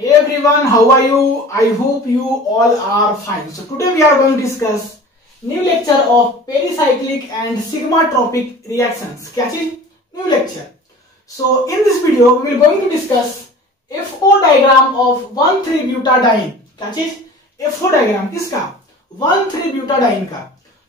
Hey everyone, how are you? I hope you all are fine. So today we are going to discuss new lecture of pericyclic and sigmatropic reactions. क्या चीज? New lecture. So in this video we will going to discuss FO diagram of 1,3-butadiene. क्या चीज? FO diagram किसका? 1,3-butadiene का.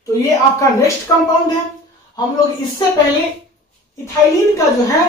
तो ये आपका next compound है. हम लोग इससे पहले इथाइलिन का जो है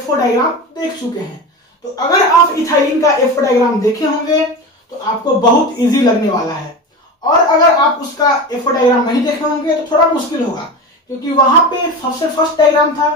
FO डायग्राम देख चुके हैं. तो अगर आप इथाइलिन का FO डायग्राम देखे होंगे तो आपको बहुत इजी लगने वाला है, और अगर आप उसका FO डायग्राम नहीं देखे होंगे तो थोड़ा मुश्किल होगा, क्योंकि वहां पे सबसे फर्स्ट डायग्राम था,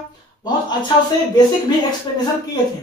बहुत अच्छा से बेसिक भी एक्सप्लेनेशन किए थे.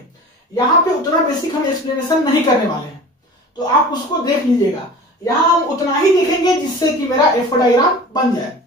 यहाँ पे उतना बेसिक हम एक्सप्लेनेशन नहीं करने वाले हैं, तो आप उसको देख लीजिएगा. यहाँ हम उतना ही देखेंगे जिससे कि मेरा FO डायग्राम बन जाए.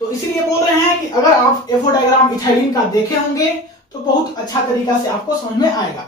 तो इसीलिए बोल रहे हैं कि अगर आप FO डायग्राम इथाइलिन का देखे होंगे तो बहुत अच्छा तरीका से आपको समझ में आएगा.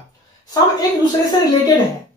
सब एक दूसरे से रिलेटेड है.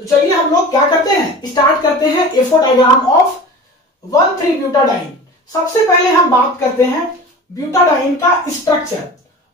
तो चलिए हम लोग क्या करते हैं, स्टार्ट करते हैं FO डायग्राम ऑफ 1,3-ब्यूटाडाइन. सबसे पहले हम बात करते हैं ब्यूटाडाइन का स्ट्रक्चर.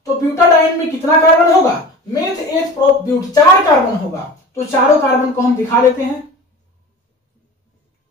तो ब्यूटाडाइन में कितना कार्बन होगा? मेथ एथ प्रो ब्यूट 4 कार्बन होगा. तो चारों कार्बन को हम दिखा देते हैं.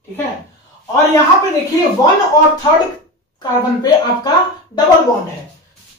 ठीक है. और यहां पे देखिए 1 और 3rd कार्बन पे आपका डबल बॉन्ड है.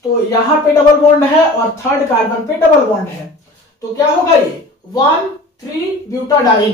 तो यहां पे डबल बॉन्ड है और 3rd कार्बन पे डबल बॉन्ड है. तो क्या होगा ये 1,3-ब्यूटाडाइन.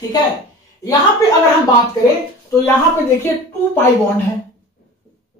ठीक है. यहां पे अगर हम बात करें तो यहां पे देखिए 2 पाई बॉन्ड है.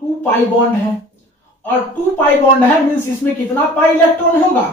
2 पाई बॉन्ड है, और 2 पाई बॉन्ड है मींस इसमें कितना पाई इलेक्ट्रॉन होगा?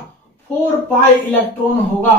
4 पाई इलेक्ट्रॉन होगा.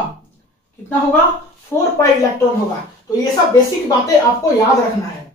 कितना होगा? 4 पाई इलेक्ट्रॉन होगा. तो ये सब बेसिक बातें आपको याद रखना है.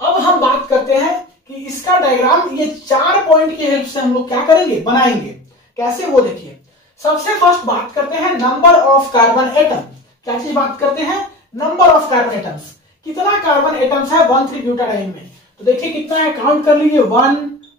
अब हम बात करते हैं कि इसका डायग्राम ये 4 पॉइंट की हेल्प से हम लोग क्या करेंगे, बनाएंगे. कैसे वो देखिए. सबसे फर्स्ट बात करते हैं नंबर ऑफ कार्बन एटम. क्या चीज बात करते हैं? Number of carbon atoms. कितना कार्बन एटम्स है 1,3-ब्यूटाडाइन में? तो देखिए कितना है, काउंट कर लीजिए. 1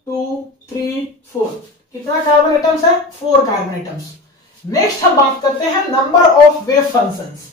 2 3 4. कितना कार्बन एटम्स है? 4 कार्बन एटम्स. नेक्स्ट हम बात करते हैं नंबर ऑफ वेव फंक्शंस.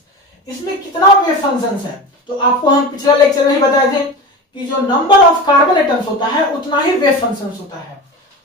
इसमें कितना वेव फंक्शंस है? तो आपको हम पिछला लेक्चर में ही बताए थे कि जो नंबर ऑफ कार्बन एटम्स होता है उतना ही वेव फंक्शंस होता है.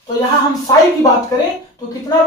तो यहां हम साई की बात करें तो कितना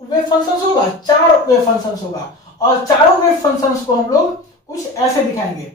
वेव फंक्शंस होगा? 4 वेव फंक्शंस होगा. और चारों वेव फंक्शंस को हम लोग कुछ ऐसे दिखाएंगे.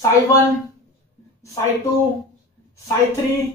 साई1, साई2, साई3,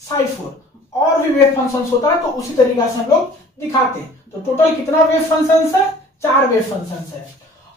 साई4. और भी वेव फंक्शंस होता है तो उसी तरीका से हम लोग दिखाते हैं. तो टोटल कितना वेव फंक्शंस है? 4 वेव फंक्शंस है.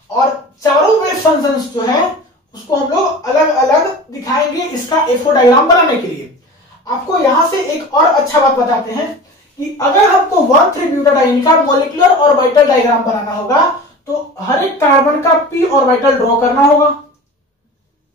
और चारों वेव फंक्शंस जो है उसको हम लोग अलग अलग दिखाएंगे इसका FO डायग्राम बनाने के लिए. आपको यहां से एक और अच्छा बात बताते हैं कि अगर हमको 1,3-ब्यूटाडाइन का मॉलिक्यूलर ऑर्बिटल डायग्राम बनाना होगा तो हर एक कार्बन का p ऑर्बिटल ड्रॉ करना होगा.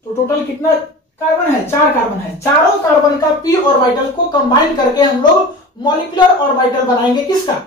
तो टोटल कितना कार्बन है? 4 कार्बन है. चारों कार्बन का p ऑर्बिटल को कंबाइन करके हम लोग मॉलिक्यूलर ऑर्बिटल बनाएंगे. किसका?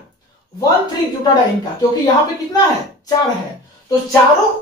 1,3-ब्यूटाडाइन का, क्योंकि यहां पे कितना है? 4 है. तो चारों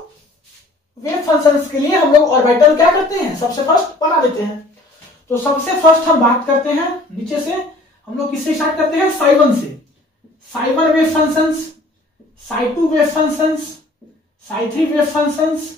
वेव फंक्शंस के लिए हम लोग ऑर्बिटल क्या करते हैं? सबसे फर्स्ट बना देते हैं. तो सबसे फर्स्ट हम बात करते हैं नीचे से. हम लोग किससे स्टार्ट करते हैं? साई1 से. साई1 वेव फंक्शंस, साई2 वेव फंक्शंस, साई3 वेव फंक्शंस,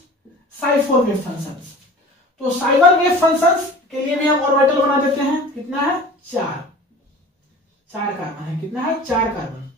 साई4 वेव फंक्शंस. तो साई1 वेव फंक्शंस के लिए भी हम ऑर्बिटल बना देते हैं. कितना है? 4 कार्बन है. कितना है? 4 कार्बन.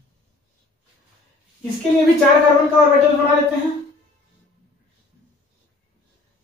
इसके लिए भी 4 कार्बन का ऑर्बिटल बना देते हैं.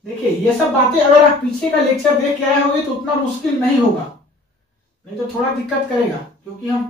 देखिए ये सब बातें अगर आप पीछे का लेक्चर देख के आए होंगे तो उतना मुश्किल नहीं होगा, नहीं तो थोड़ा दिक्कत करेगा, क्योंकि हम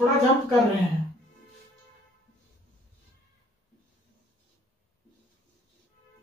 थोड़ा जंप कर रहे हैं.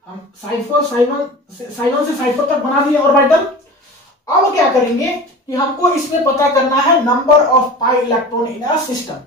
हम साई1 से साई4 तक बना दिए ऑर्बिटल. अब क्या करेंगे कि हमको इसमें पता करना है number of pi electron in a system.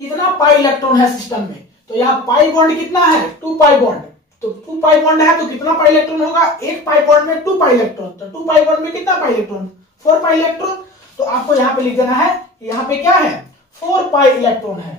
कितना पाई इलेक्ट्रॉन है सिस्टम में? तो यहाँ पाई बॉन्ड कितना है? 2 पाई बॉन्ड. तो 2 पाई बॉन्ड है तो कितना पाई इलेक्ट्रॉन होगा? एक पाई बॉन्ड में 2 पाई इलेक्ट्रॉन. तो 2 पाई बॉन्ड में कितना पाई इलेक्ट्रॉन? 4 pi electron. तो आपको यहां पे लिख देना है कि यहां पे क्या है? 4 पाई इलेक्ट्रॉन है.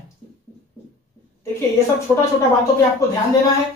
देखिए ये सब छोटा छोटा बातों पे आपको ध्यान देना है.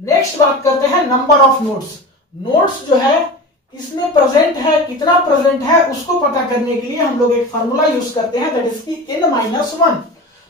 नेक्स्ट बात करते हैं नंबर ऑफ नोड्स. नोड्स जो है इसमें प्रेजेंट है, कितना प्रेजेंट है उसको पता करने के लिए हम लोग एक फार्मूला यूज करते हैं, दैट इज की n-1.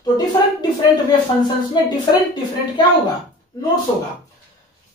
तो डिफरेंट वेव फंक्शंस में डिफरेंट क्या होगा? नोड्स होगा.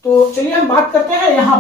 तो चलिए हम बात करते हैं यहाँ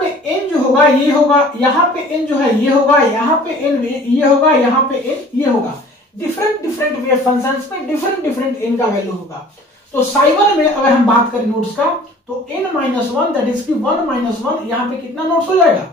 पे n जो होगा ये होगा, यहाँ पे n जो है ये होगा, यहाँ पे n ये होगा, यहाँ पे n ये होगा. डिफरेंट वेव फंक्शंस में डिफरेंट n का वैल्यू होगा. तो साई1 में अगर हम बात करें नोड्स का तो n-1 दैट इज की 1-1 यहाँ पे कितना नोड्स हो जाएगा,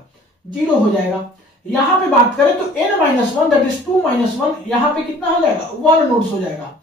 0 हो जाएगा। यहां पे बात करें तो n-1 दैट इज 2-1 यहाँ पे कितना हो जाएगा, 1 नोड्स हो जाएगा।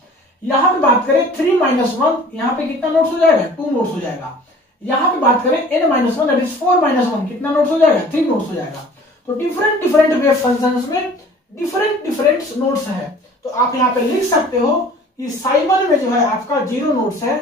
यहां पे बात करें 3-1 यहाँ पे कितना नोड्स हो जाएगा, 2 नोड्स हो जाएगा। यहां पे बात करें n-1 दैट इज 4-1 कितना नोड्स हो जाएगा, 3 नोड्स हो जाएगा। तो डिफरेंट वेव फंक्शंस में डिफरेंट नोड्स है। तो आप यहाँ पे लिख सकते हो कि साई1 में जो है आपका 0 नोड्स है,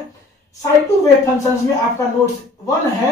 साई2 वेव फंक्शंस में आपका नोड्स 1 है,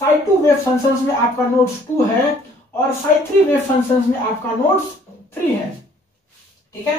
साई2 वेव फंक्शंस में आपका नोड्स 2 है और साई3 वेव फंक्शंस में आपका नोड्स 3 है। ठीक है,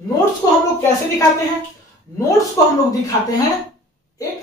नोड्स को हम लोग कैसे दिखाते हैं, नोड्स को हम लोग दिखाते हैं एक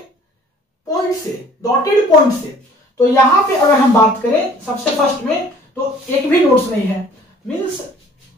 पॉइंट से, डॉटेड पॉइंट से। तो यहां पे अगर हम बात करें सबसे फर्स्ट में तो एक भी नोड्स नहीं है, मींस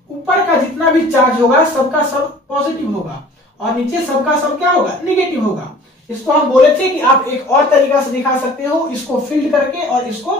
ऊपर का जितना भी चार्ज होगा सबका सब पॉजिटिव होगा और नीचे सबका सब क्या होगा, निगेटिव होगा। इसको हम बोले थे कि आप एक और तरीका से दिखा सकते हो, इसको फील्ड करके और इसको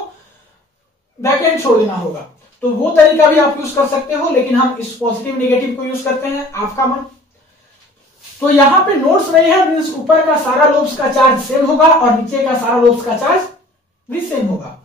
बैकएंड छोड़ देना होगा। तो वो तरीका भी आप यूज कर सकते हो, लेकिन हम इस पॉजिटिव नेगेटिव को यूज करते हैं, आपका मन। तो यहां पे नोड्स नहीं है, मींस ऊपर का सारा लोब्स का चार्ज सेम होगा और नीचे का सारा लोब्स का चार्ज भी सेम होगा।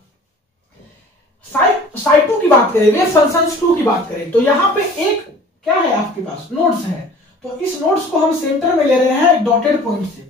साई2 की बात करें, वेव फंक्शंस 2 की बात करें तो यहां पे एक क्या है आपके पास, नोड्स है। तो इस नोड्स को हम सेंटर में ले रहे हैं डॉटेड पॉइंट से।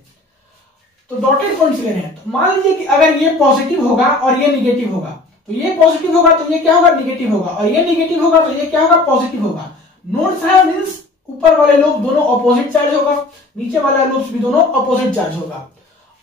तो डॉटेड पॉइंट से ले रहे हैं, तो मान लीजिए कि अगर ये पॉजिटिव होगा और ये निगेटिव होगा, तो ये पॉजिटिव होगा तो ये क्या होगा, निगेटिव होगा, और ये निगेटिव होगा तो ये क्या होगा, पॉजिटिव होगा। नोड्स है मींस ऊपर वाले लोब दोनों अपोजिट चार्ज होगा, नीचे वाला लोब्स भी दोनों अपोजिट चार्ज होगा।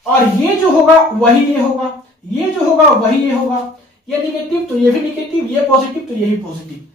और ये जो होगा वही ये होगा, ये जो होगा वही ये होगा, ये निगेटिव तो ये भी निगेटिव, ये पॉजिटिव तो ये भी पॉजिटिव।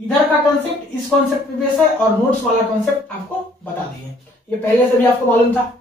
इधर का कॉन्सेप्ट इस कॉन्सेप्ट पे बेस है और नोड्स वाला कॉन्सेप्ट आपको बता दिए, ये पहले से भी आपको मालूम था।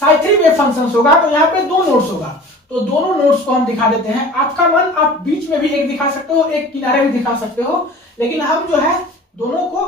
साई3 वेव फंक्शंस होगा तो यहाँ पे 2 नोड्स होगा, तो दोनों नोड्स को हम दिखा देते हैं। आपका मन, आप बीच में भी एक दिखा सकते हो, एक किनारे भी दिखा सकते हो, लेकिन हम जो है दोनों को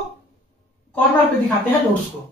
कॉर्नर पे दिखाते हैं नोड्स को।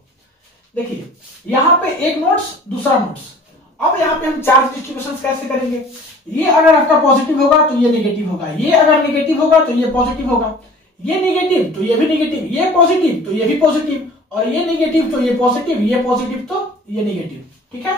देखिए यहाँ पे एक नोड्स, दूसरा नोड्स। अब यहाँ पे हम चार्ज डिस्ट्रीब्यूशन कैसे करेंगे, ये अगर आपका पॉजिटिव होगा तो ये नेगेटिव होगा, ये अगर नेगेटिव होगा तो ये पॉजिटिव होगा, ये नेगेटिव तो ये भी नेगेटिव, ये पॉजिटिव तो ये भी पॉजिटिव, और ये नेगेटिव तो ये पॉजिटिव, ये पॉजिटिव तो ये नेगेटिव। ठीक है,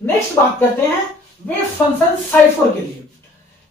नेक्स्ट बात करते हैं वेव फंक्शन साई4 के लिए।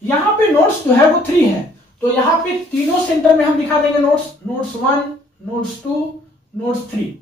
यहां पे नोड्स जो है वो 3 है, तो यहां पे तीनों सेंटर में हम दिखा देंगे नोड्स, नोड्स 1, नोड्स 2, नोड्स 3।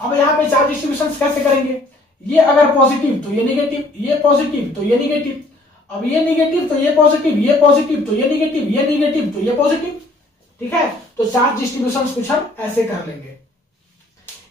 अब यहां पे चार्ज डिस्ट्रीब्यूशन कैसे करेंगे, ये अगर पॉजिटिव तो ये नेगेटिव, ये पॉजिटिव तो ये नेगेटिव, अब ये नेगेटिव तो ये पॉजिटिव, ये पॉजिटिव तो ये नेगेटिव, ये नेगेटिव तो ये पॉजिटिव। ठीक है, तो चार्ज डिस्ट्रीब्यूशन कुछ हम ऐसे कर लेंगे।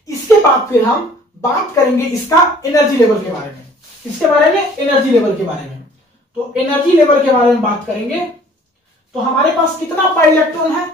इसके बाद फिर हम बात करेंगे इसका एनर्जी लेवल के बारे में, इसके बारे में एनर्जी लेवल के बारे में। तो एनर्जी लेवल के बारे में बात करेंगे तो हमारे पास कितना पाई इलेक्ट्रॉन है,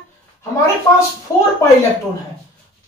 हमारे पास 4 पाई इलेक्ट्रॉन है।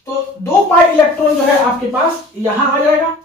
तो 2 पाई इलेक्ट्रॉन जो है आपके पास यहां आ जाएगा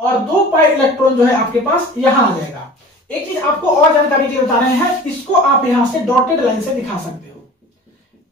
और 2 पाई इलेक्ट्रॉन जो है आपके पास यहां आ जाएगा। एक चीज आपको और जानकारी के बता रहे हैं, इसको आप यहां से डॉटेड लाइन से दिखा सकते हो।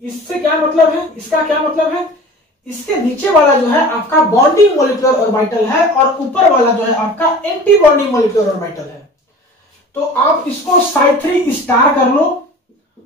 इससे क्या मतलब है, इसका क्या मतलब है, इसके नीचे वाला जो है आपका बॉन्डिंग मॉलिक्यूलर ऑर्बिटल है और ऊपर वाला जो है आपका एंटी बॉन्डिंग मॉलिक्यूलर ऑर्बिटल है। तो आप इसको साई3 स्टार कर लो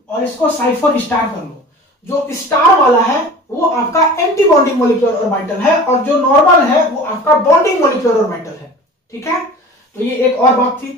और इसको साई4 स्टार कर लो। जो स्टार वाला है वो आपका एंटी बॉन्डिंग मॉलिक्यूलर ऑर्बिटल है और जो नॉर्मल है वो आपका बॉन्डिंग मॉलिक्यूलर ऑर्बिटल है। ठीक है, तो ये एक और बात थी।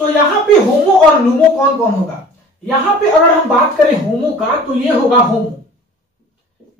तो यहां पे होमो और लूमो कौन कौन होगा, यहां पे अगर हम बात करें होमो का तो ये होगा होमो।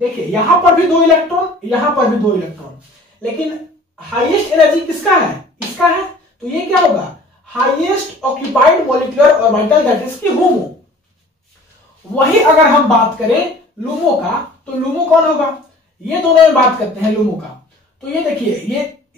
देखिए यहां पर भी 2 इलेक्ट्रॉन, यहां पर भी 2 इलेक्ट्रॉन, लेकिन हाईएस्ट एनर्जी किसका है, इसका है। तो ये क्या होगा, highest occupied molecular orbital that is की होमो। वही अगर हम बात करें लूमो का तो लूमो कौन होगा, ये दोनों में बात करते हैं लूमो का। तो ये देखिए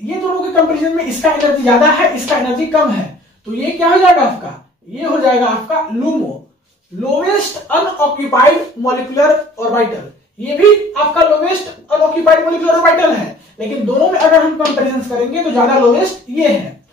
ये दोनों के कंपैरिजन में इसका एनर्जी ज्यादा है, इसका एनर्जी कम है। तो ये क्या हो जाएगा आपका, ये हो जाएगा आपका LUMO, lowest unoccupied molecular orbital. ये भी आपका लोवेस्ट अनऑक्यूपाइड मॉलिक्यूलर ऑर्बिटल है, लेकिन दोनों में अगर हम कंपैरिजन करेंगे तो ज्यादा लोवेस्ट ये है।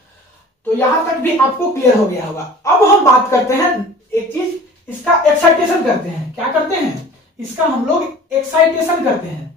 तो यहां तक भी आपको क्लियर हो गया होगा। अब हम बात करते हैं एक चीज, इसका एक्साइटेशन करते हैं। क्या करते हैं, इसका हम लोग एक्साइटेशन करते हैं।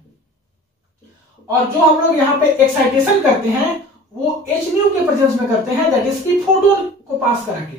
और जो हम लोग यहाँ पे एक्साइटेशन करते हैं वो hν के प्रेजेंस में करते हैं, दैट इज की फोटोन को पास करा के।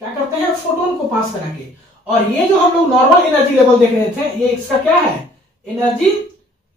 क्या करते हैं, फोटोन को पास करा के। और ये जो हम लोग नॉर्मल एनर्जी लेवल देख रहे थे, ये इसका क्या है, एनर्जी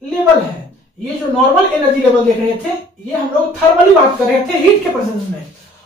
लेवल है। ये जो नॉर्मल एनर्जी लेवल देख रहे थे ये हम लोग थर्मली बात कर रहे थे हीट के प्रेजेंस में,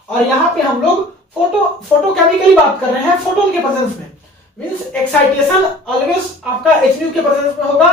और यहाँ पे हम लोग फोटोकेमिकली बात कर रहे हैं फोटोन के प्रेजेंस में। मींस एक्साइटेशन ऑलवेज आपका Hν के प्रेजेंस में होगा,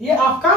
ये आपका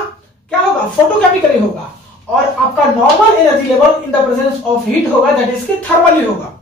क्या होगा फोटोकेमिकली होगा, और आपका normal energy level in the presence of heat होगा दैट इज की थर्मली होगा।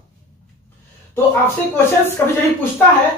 तो आपसे क्वेश्चंस कभी कभी पूछता है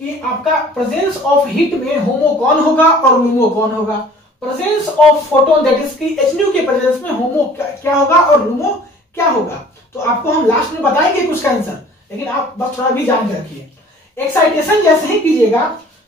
कि आपका प्रेजेंस ऑफ हीट में होमो कौन होगा और लूमो कौन होगा, presence of photon that is की Hν के प्रेजेंस में होमो क्या होगा और लूमो क्या होगा। तो आपको हम लास्ट में बताएंगे कुछ का आंसर, लेकिन आप बस थोड़ा भी जान के रखिए। एक्साइटेशन जैसे ही कीजिएगा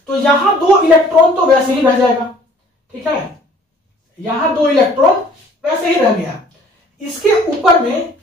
तो यहां 2 इलेक्ट्रॉन तो वैसे ही रह जाएगा, ठीक है, यहां 2 इलेक्ट्रॉन वैसे ही रह गया। इसके ऊपर में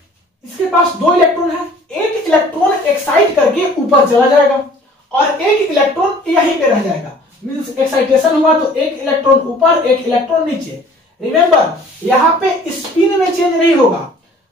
इसके पास 2 इलेक्ट्रॉन है, एक इलेक्ट्रॉन एक्साइट करके ऊपर चला जाएगा और एक इलेक्ट्रॉन यहीं पे रह जाएगा। मींस एक्साइटेशन हुआ तो एक इलेक्ट्रॉन ऊपर एक इलेक्ट्रॉन नीचे। रिमेंबर यहां पे स्पिन में चेंज नहीं होगा,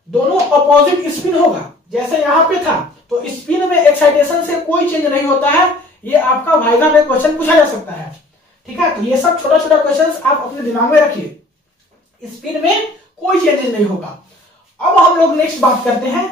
दोनों अपोजिट स्पिन होगा। जैसे यहां पे था तो स्पिन में एक्साइटेशन से कोई चेंज नहीं होता है, ये आपका वाइवा में क्वेश्चन पूछा जा सकता है, ठीक है। तो ये सब छोटा छोटा क्वेश्चन आप अपने दिमाग में रखिए, स्पिन में कोई चेंजेस नहीं होगा। अब हम लोग नेक्स्ट बात करते हैं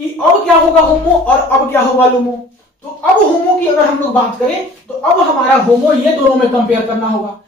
कि अब क्या होगा होमो और अब क्या होगा लूमो। तो अब होमो की अगर हम लोग बात करें तो अब हमारा होमो ये दोनों में कंपेयर करना होगा।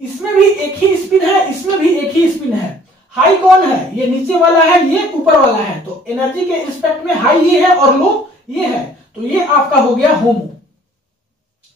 इसमें भी एक ही स्पिन है, इसमें भी एक ही स्पिन है। हाई कौन है, ये नीचे वाला है, ये ऊपर वाला है, तो एनर्जी के रिस्पेक्ट में हाई ये है और लो ये है, तो ये आपका हो गया होमो,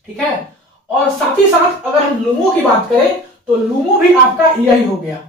ठीक है। और साथ ही साथ अगर हम लूमो की बात करें तो लूमो भी आपका यही हो गया,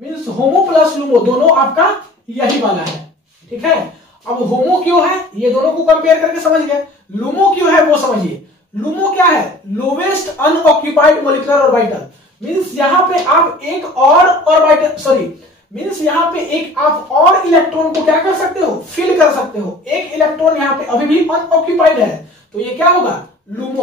मींस होमो प्लस लूमो दोनों आपका यही वाला है, ठीक है। अब होमो क्यों है ये दोनों को कंपेयर करके समझ गए, लूमो क्यों है वो समझिए। लूमो क्या है, lowest unoccupied molecular orbital, means यहां पे आप एक और ऑर्बिटल मींस यहां पे एक आप और इलेक्ट्रॉन को क्या कर सकते हो, फिल कर सकते हो। एक इलेक्ट्रॉन यहां पे अभी भी अनऑक्यूपाइड है तो ये क्या होगा, लूमो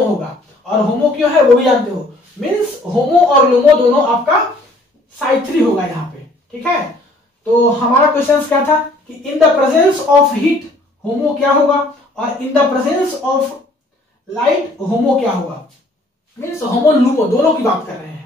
होगा। और होमो क्यों है वो भी जानते हो, मींस होमो और लूमो दोनों आपका साई3 होगा यहाँ पे, ठीक है। तो हमारा क्वेश्चन क्या था कि in the presence of heat homo क्या होगा और in the presence of light homo क्या होगा, मींस होमो लूमो दोनों की बात कर रहे हैं।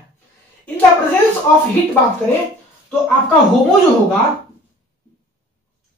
इन द प्रेजेंस ऑफ हीट बात करें तो आपका होमो जो होगा,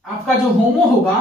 आपका जो होमो होगा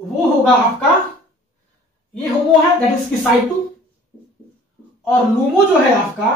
वो होगा आपका, ये होमो है दैट इज की साई2, और लूमो जो है आपका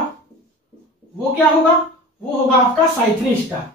वो क्या होगा, वो होगा आपका साई3 स्टार।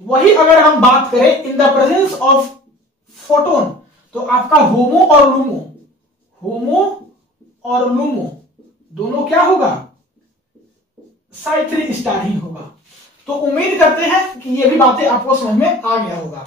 वही अगर हम बात करें इन द प्रेजेंस ऑफ फोटोन तो आपका होमो और लूमो दोनों क्या होगा, साई3 स्टार ही होगा। तो उम्मीद करते हैं कि ये भी बातें आपको समझ में आ गया होगा।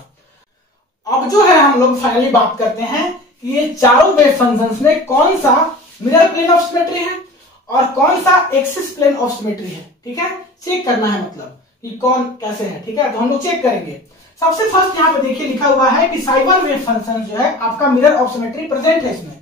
अब जो है हम लोग फाइनली बात करते हैं कि ये चारों वेव फंक्शंस में कौन सा मिरर प्लेन ऑफ सिमेट्री है और कौन सा एक्सिस प्लेन ऑफ सिमेट्री है, ठीक है। चेक करना है मतलब कि कौन कैसे है, ठीक है। तो हम लोग चेक करेंगे। सबसे फर्स्ट यहाँ पे देखिए लिखा हुआ है कि साई1 वेव फंक्शन जो है आपका मिरर ऑफ सिमेट्री प्रेजेंट है इसमें,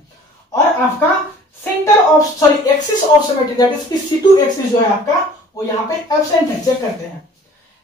और आपका centre of axis of symmetry that is की C2 एक्सिस जो है आपका वो यहाँ पे एब्सेंट है। चेक करते हैं,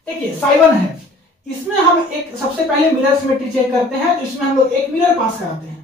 देखिए साई1 है, इसमें हम एक सबसे पहले मिरर सिमेट्री चेक करते हैं। तो इसमें हम लोग एक मिरर पास कराते हैं।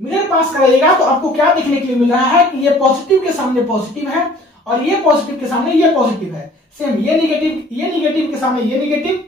मिरर पास कराइएगा तो आपको क्या देखने के लिए मिल रहा है कि ये पॉजिटिव के सामने पॉजिटिव है और ये पॉजिटिव के सामने ये पॉजिटिव है। सेम ये निगेटिव के सामने ये निगेटिव,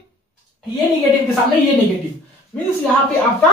ये निगेटिव के सामने ये निगेटिव, मींस यहाँ पे आपका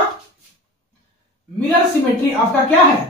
मिरर सिमेट्री आपका क्या है,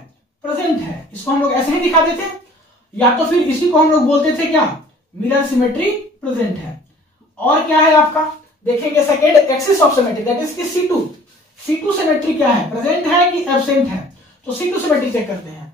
प्रेजेंट है। इसको हम लोग ऐसे ही दिखा देते हैं, या तो फिर इसी को हम लोग बोलते थे क्या, मिरर सिमेट्री प्रेजेंट है। और क्या है आपका, देखेंगे second axis of symmetry that is की C2 सिमेट्री क्या है, प्रेजेंट है कि एब्सेंट है। तो C2 सिमेट्री चेक करते हैं।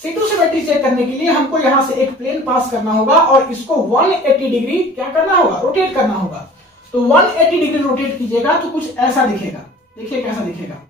C2 सिमेट्री चेक करने के लिए हमको यहां से एक प्लेन पास करना होगा और इसको 180 डिग्री क्या करना होगा, रोटेट करना होगा। तो 180 डिग्री रोटेट कीजिएगा तो कुछ ऐसा दिखेगा, देखिए कैसा दिखेगा।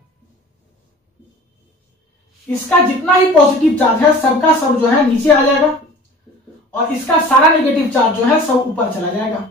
इसका जितना ही पॉजिटिव चार्ज है सबका सब जो है नीचे आ जाएगा और इसका सारा नेगेटिव चार्ज जो है सब ऊपर चला जाएगा।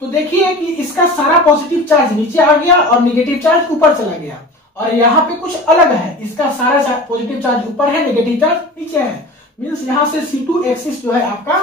तो देखिए कि इसका सारा पॉजिटिव चार्ज नीचे आ गया और नेगेटिव चार्ज ऊपर चला गया, और यहाँ पे कुछ अलग है, इसका सारा पॉजिटिव चार्ज ऊपर है, नेगेटिव चार्ज नीचे है। मींस यहां से C2 एक्सिस जो है आपका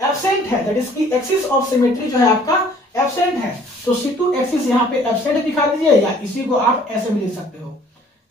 एब्सेंट है, दैट इज की एक्सिस ऑफ सिमेट्री जो है आपका एब्सेंट है। तो C2 एक्सिस यहाँ पे एब्सेंट दिखा दीजिए, या इसी को आप ऐसे भी लिख सकते हो,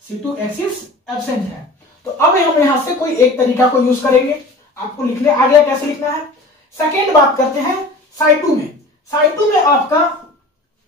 C2 एक्सिस एब्सेंट है। तो अब हम यहां से कोई एक तरीका को यूज करेंगे। आपको लिखने आ गया कैसे लिखना है। सेकेंड बात करते हैं साइड 2 में। साइड 2 में आपका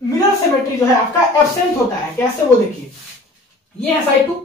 मिरर सिमेट्री जो है आपका एब्सेंट होता है। कैसे वो देखिए, ये है साइड 2,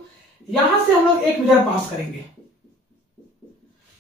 यहां से हम लोग एक मिरर पास करेंगे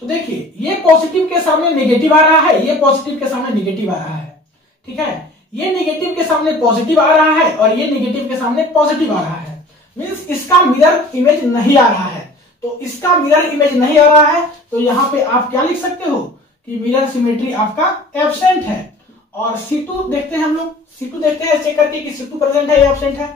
तो देखिए ये पॉजिटिव के सामने नेगेटिव आ रहा है, ये पॉजिटिव के सामने नेगेटिव आ रहा है, ठीक है। ये नेगेटिव के सामने पॉजिटिव आ रहा है और ये नेगेटिव के सामने पॉजिटिव आ रहा है, मींस इसका मिरर इमेज नहीं आ रहा है। तो इसका मिरर इमेज नहीं आ रहा है तो यहां पे आप क्या लिख सकते हो कि मिरर सिमेट्री आपका एब्सेंट है। और C2 देखते हैं हम लोग, C2 देखते हैं चेक करके कि C2 प्रेजेंट है या एब्सेंट है।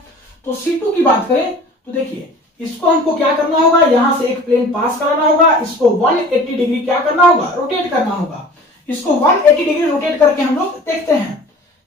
तो C2 की बात करें तो देखिए इसको हमको क्या करना होगा, यहां से एक प्लेन पास कराना होगा, इसको 180 डिग्री क्या करना होगा, रोटेट करना होगा। इसको 180 डिग्री रोटेट करके हम लोग देखते हैं।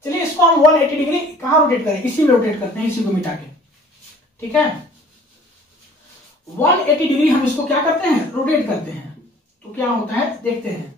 चलिए इसको हम 180 डिग्री कहां रोटेट करें, इसी में रोटेट करते हैं, इसी को मिटा के, ठीक है। 180 डिग्री हम इसको क्या करते हैं, रोटेट करते हैं। तो क्या होता है देखते हैं,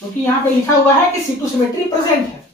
क्योंकि यहां पे लिखा हुआ है कि C2 सिमेट्री प्रेजेंट है।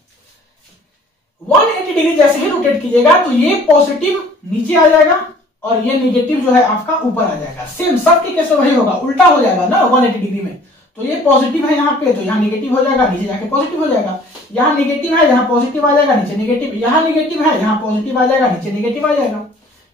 180 डिग्री जैसे ही रोटेट कीजिएगा तो ये पॉजिटिव नीचे आ जाएगा और ये नेगेटिव जो है आपका ऊपर आ जाएगा। सेम सबके केस में वही होगा, उल्टा हो जाएगा ना 180 डिग्री में। तो ये पॉजिटिव है यहाँ पे तो यहाँ नेगेटिव हो जाएगा, नीचे जाके पॉजिटिव हो जाएगा। यहाँ नेगेटिव है यहाँ पॉजिटिव आ जाएगा, नीचे नेगेटिव, यहाँ नेगेटिव है यहाँ पॉजिटिव आ जाएगा, नीचे नेगेटिव आ जाएगा,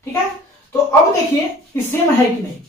ठीक है। तो अब देखिए कि सेम है कि नहीं।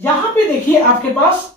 यहां पे देखिए आपके पास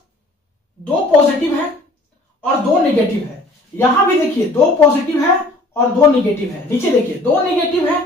2 पॉजिटिव है और 2 नेगेटिव है। यहां भी देखिए 2 पॉजिटिव है और 2 नेगेटिव है। नीचे देखिए 2 नेगेटिव है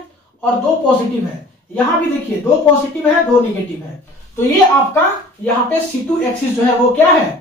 और 2 पॉजिटिव है। यहां भी देखिए 2 पॉजिटिव है 2 नेगेटिव है। तो ये आपका यहाँ पे C2 एक्सिस जो है वो क्या है,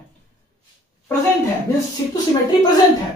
प्रेजेंट है, मींस C2 सिमेट्री प्रेजेंट है।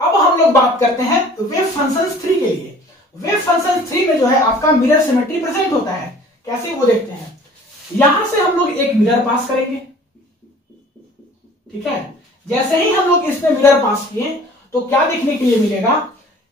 अब हम लोग बात करते हैं वेव फंक्शन 3 के लिए। वेव फंक्शन 3 में जो है आपका मिरर सिमेट्री प्रेजेंट होता है। कैसे वो देखते हैं, यहां से हम लोग एक मिरर पास करेंगे, ठीक है। जैसे ही हम लोग इसमें मिरर पास किए तो क्या देखने के लिए मिलेगा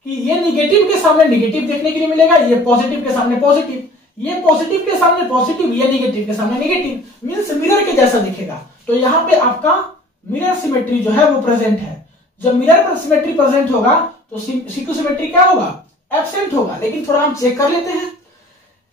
कि ये नेगेटिव के सामने नेगेटिव देखने के लिए मिलेगा, ये पॉजिटिव के सामने पॉजिटिव, ये पॉजिटिव के सामने पॉजिटिव, ये नेगेटिव के सामने नेगेटिव, मींस मिरर के जैसा दिखेगा। तो यहां पे आपका मिरर सिमेट्री जो है वो प्रेजेंट है। जब मिरर सिमेट्री प्रेजेंट होगा तो C2 सिमेट्री क्या होगा, एब्सेंट होगा। लेकिन थोड़ा हम चेक कर लेते हैं,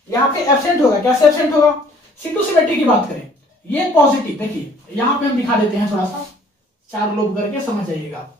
यहां पे एब्सेंट होगा। कैसे एब्सेंट होगा, C2 सिमेट्री की बात करें, ये पॉजिटिव देखिए यहां पे हम दिखा देते हैं, थोड़ा सा 4 लोब करके समझ जाइएगा।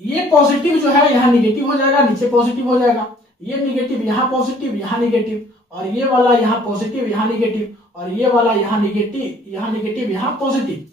ये पॉजिटिव जो है यहाँ नेगेटिव हो जाएगा, नीचे पॉजिटिव हो जाएगा, ये नेगेटिव यहाँ पॉजिटिव यहाँ नेगेटिव, और ये वाला यहाँ पॉजिटिव यहाँ नेगेटिव, और ये वाला यहाँ नेगेटिव यहाँ पॉजिटिव।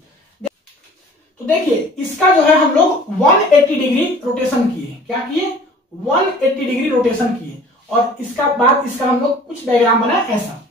तो देखिए इसका जो है हम लोग 180 डिग्री रोटेशन किए। क्या किए, 180 डिग्री रोटेशन किए। और इसका बाद इसका हम लोग कुछ डायग्राम बनाए ऐसा।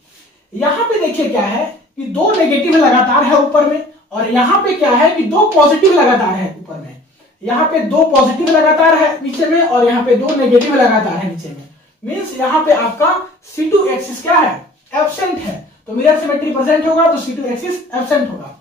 यहां पे देखिए क्या है कि 2 नेगेटिव लगातार है ऊपर में, और यहां पे क्या है कि 2 पॉजिटिव लगातार है ऊपर में। यहाँ पे 2 पॉजिटिव लगातार है नीचे में और यहाँ पे 2 नेगेटिव लगातार है नीचे में। मींस यहाँ पे आपका C2 एक्सिस क्या है, एब्सेंट है। तो मिरर सिमेट्री प्रेजेंट होगा तो C2 एक्सिस एब्सेंट होगा।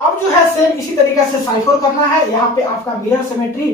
अब जो है सेम इसी तरीके से साइफर करना है। यहाँ पे आपका मिरर सिमेट्री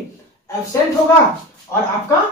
एब्सेंट होगा और आपका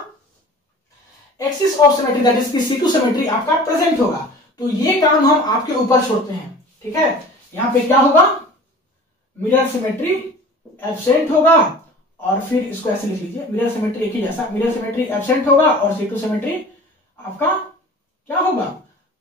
axis of symmetry that is C2 symmetry आपका प्रेजेंट होगा। तो ये काम हम आपके ऊपर छोड़ते हैं, ठीक है। यहाँ पे क्या होगा, मिरर सिमेट्री एब्सेंट होगा, और फिर इसको ऐसे लिख लीजिए, मिरर सिमेट्री एक ही जैसा, मिरर सिमेट्री एब्सेंट होगा और C2 सिमेट्री आपका क्या होगा,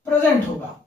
प्रेजेंट होगा।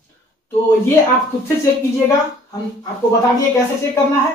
तो ये आप खुद से चेक कीजिएगा, हम आपको बता दिए कैसे चेक करना है।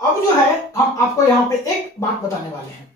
अब जो है हम आपको यहां पे एक बात बताने वाले हैं।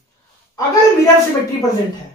अगर मिरर सिमेट्री प्रेजेंट है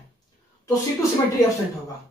तो C2 सिमेट्री एब्सेंट होगा।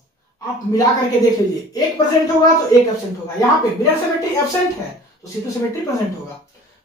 आप मिला करके देख लीजिए, एक प्रेजेंट होगा तो एक एब्सेंट होगा। यहाँ पे मिरर सिमेट्री एब्सेंट है तो C2 सिमेट्री प्रेजेंट होगा।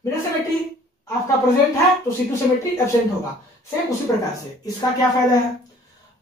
मिरर सिमेट्री आपका प्रेजेंट है तो C2 सिमेट्री एब्सेंट होगा। सेम उसी प्रकार से इसका क्या फायदा है,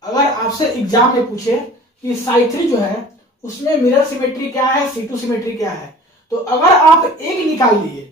अगर आपसे एग्जाम में पूछे कि साइड 3 जो है उसमें मिरर सिमेट्री क्या है, C2 सिमेट्री क्या है, तो अगर आप एक निकाल लिए,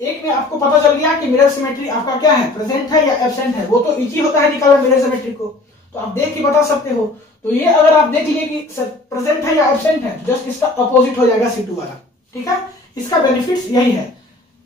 एक में आपको पता चल गया कि मिरर सिमेट्री आपका क्या है, प्रेजेंट है या एब्सेंट है, वो तो इजी होता है निकालना मिरर सिमेट्री को, तो आप देख के बता सकते हो। तो ये अगर आप देख लिए कि प्रेजेंट है या एब्सेंट है, जस्ट इसका अपोजिट हो जाएगा C2 वाला, ठीक है। इसका बेनिफिट्स यही है।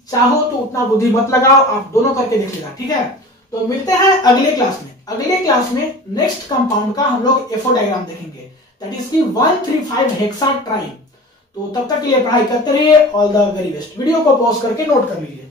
चाहो तो उतना बुद्धि मत लगाओ, आप दोनों करके देखिएगा, ठीक है। तो मिलते हैं अगले क्लास में। अगले क्लास में नेक्स्ट कंपाउंड का हम लोग FO डायग्राम देखेंगे, दैट इज की 135 हेक्सा ट्राइम। तो तब तक के लिए पढ़ाई करते रहिए। All the very best. Video को पॉज करके नोट कर लीजिए।